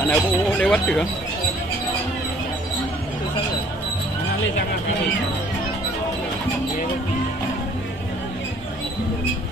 Anak buah lewat tu. Ya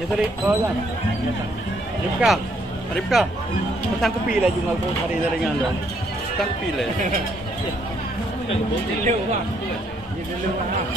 tadi kan. Ripka. Ripka. Petang kepi lah jungal ko hari ringan lo. Petang kepi lah. Lewat lah. Dia lewat lah.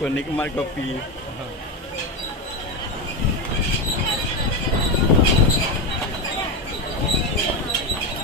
Penikmat kopi.